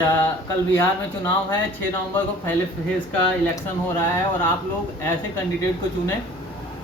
कल बिहार में चुनाव है। 6 नवंबर को पहले फेज का इलेक्शन हो रहा है और आप लोग ऐसे कैंडिडेट को चुने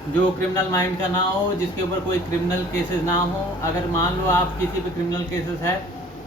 जो क्रिमिनल माइंड का ना हो, जिसके ऊपर कोई क्रिमिनल केसेस ना हो। अगर मान लो आप किसी पे क्रिमिनल केसेस है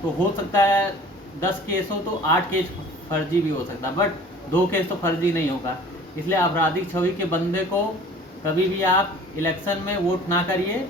तो हो सकता है 10 केस हो तो 8 केस फर्जी भी हो सकता है, बट 2 केस तो फर्जी नहीं होगा। इसलिए आपराधिक छवि के बंदे को कभी भी आप इलेक्शन में वोट ना करिए,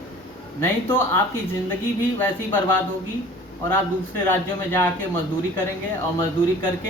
नहीं तो आपकी ज़िंदगी भी वैसे ही बर्बाद होगी और आप दूसरे राज्यों में जाके मजदूरी करेंगे और मजदूरी करके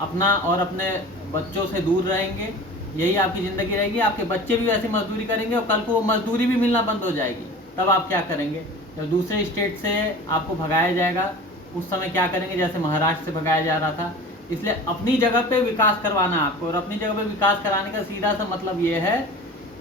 अपना और अपने बच्चों से दूर रहेंगे। यही आपकी ज़िंदगी रहेगी। आपके बच्चे भी वैसे मजदूरी करेंगे और कल को वो मजदूरी भी मिलना बंद हो जाएगी। तब आप क्या करेंगे? जब दूसरे स्टेट से आपको भगाया जाएगा उस समय क्या करेंगे? जैसे महाराष्ट्र से भगाया जा रहा था। इसलिए अपनी जगह पे विकास करवाना है आपको, और अपनी जगह पे विकास कराने का सीधा सा मतलब ये है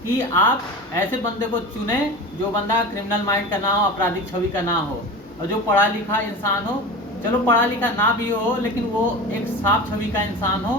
कि आप ऐसे बंदे को चुने जो बंदा क्रिमिनल माइंड का ना हो, आपराधिक छवि का ना हो, और जो पढ़ा लिखा इंसान हो। चलो पढ़ा लिखा ना भी हो लेकिन वो एक साफ छवि का इंसान हो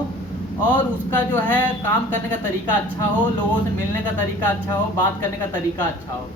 और उसका जो है काम करने का तरीका अच्छा हो, लोगों से मिलने का तरीका अच्छा हो, बात करने का तरीका अच्छा हो।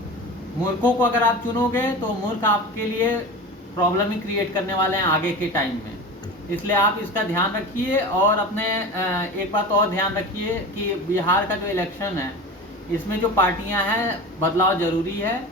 मूर्खों को अगर आप चुनोगे तो मूर्ख आपके लिए प्रॉब्लम ही क्रिएट करने वाले हैं आगे के टाइम में। इसलिए आप इसका ध्यान रखिए। और अपने एक बात और ध्यान रखिए कि बिहार का जो इलेक्शन है इसमें जो पार्टियां हैं बदलाव जरूरी है।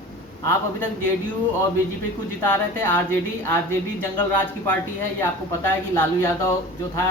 आप अभी तक जेडीयू और बीजेपी को जिता रहे थे। आरजेडी जंगल राज की पार्टी है। ये आपको पता है कि लालू यादव जो था,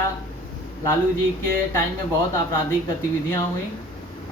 लालू जी के टाइम में बहुत आपराधिक गतिविधियां हुई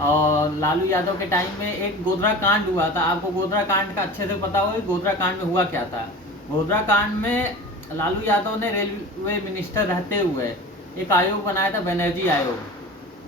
और लालू यादव के टाइम में एक गोधरा कांड हुआ था। आपको गोधरा कांड का अच्छे से पता होगा। गोधरा कांड में हुआ क्या था? गोधरा कांड में लालू यादव ने रेलवे मिनिस्टर रहते हुए एक आयोग बनाया था, बनर्जी आयोग,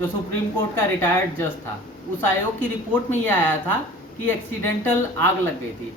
जो सुप्रीम कोर्ट का रिटायर्ड जज था। उस आयोग की रिपोर्ट में ये आया था कि एक्सीडेंटल आग लग गई थी।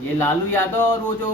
ये लालू यादव और वो जो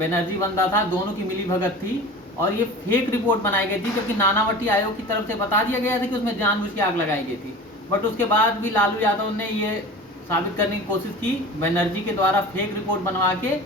बनर्जी बंदा था, दोनों की मिली भगत थी और ये फेक रिपोर्ट बनाई गई थी, क्योंकि नानावटी आयोग की तरफ से बता दिया गया था कि उसमें जानबूझ के आग लगाई गई थी। बट उसके बाद भी लालू यादव ने ये साबित करने की कोशिश की बनर्जी के द्वारा फेक रिपोर्ट बनवा के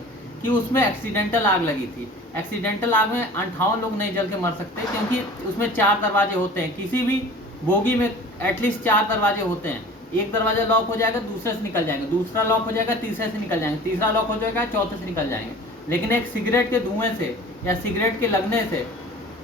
कि उसमें एक्सीडेंटल आग लगी थी। एक्सीडेंटल आग में 58 लोग नहीं जल के मर सकते, क्योंकि उसमें 4 दरवाजे होते हैं। किसी भी बोगी में एटलीस्ट 4 दरवाजे होते हैं। एक दरवाजा लॉक हो जाएगा, दूसरे से निकल जाएंगे, दूसरा लॉक हो जाएगा, तीसरे से निकल जाएंगे, तीसरा लॉक हो जाएगा, चौथे से निकल जाएंगे। लेकिन एक सिगरेट के धुएं से या सिगरेट के लगने से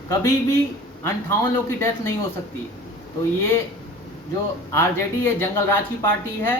कभी भी 58 लोग की डेथ नहीं हो सकती। तो ये जो आरजेडी है जंगल राज की पार्टी है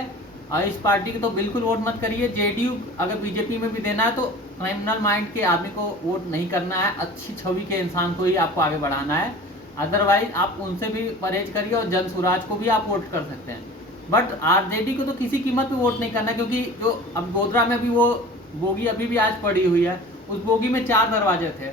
और इस पार्टी की तो बिल्कुल वोट मत करिए। जेडीयू अगर बीजेपी में भी देना है तो क्रिमिनल माइंड के आदमी को वोट नहीं करना है, अच्छी छवि के इंसान को ही आपको आगे बढ़ाना है। अदरवाइज आप उनसे भी परहेज करिए और जन स्वराज को भी आप वोट कर सकते हैं, बट आरजेडी को तो किसी कीमत पे वोट नहीं करना। क्योंकि जो अब गोधरा में भी वो बोगी अभी भी आज पड़ी हुई है, उस बोगी में 4 दरवाजे थे।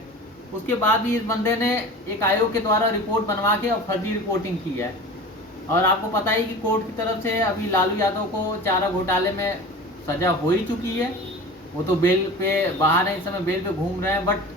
उसके बाद भी इस बंदे ने एक आयोग के द्वारा रिपोर्ट बनवा के और फर्जी रिपोर्टिंग की है। और आपको पता ही कि कोर्ट की तरफ से अभी लालू यादव को चारा घोटाले में सजा हो ही चुकी है। वो तो बेल पे बाहर है, इस समय बेल पे घूम रहे हैं, बट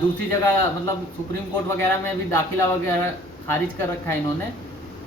दूसरी जगह मतलब सुप्रीम कोर्ट वगैरह में भी दाखिला वगैरह खारिज कर रखा है इन्होंने।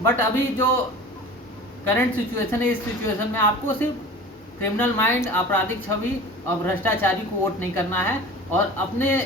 बट अभी जो करंट सिचुएशन है, इस सिचुएशन में आपको सिर्फ क्रिमिनल माइंड, आपराधिक छवि और भ्रष्टाचारी को वोट नहीं करना है। और अपने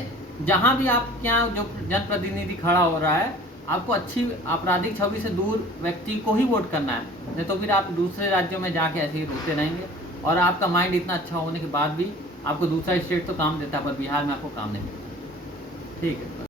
जहां भी आपके यहाँ जो जनप्रतिनिधि खड़ा हो रहा है, आपको अच्छी आपराधिक छवि से दूर व्यक्ति को ही वोट करना है, नहीं तो फिर आप दूसरे राज्यों में जाके ऐसे ही रोते रहेंगे। और आपका माइंड इतना अच्छा होने के बाद भी आपको दूसरा स्टेट तो काम देता है, पर बिहार में आपको काम नहीं देता। ठीक है।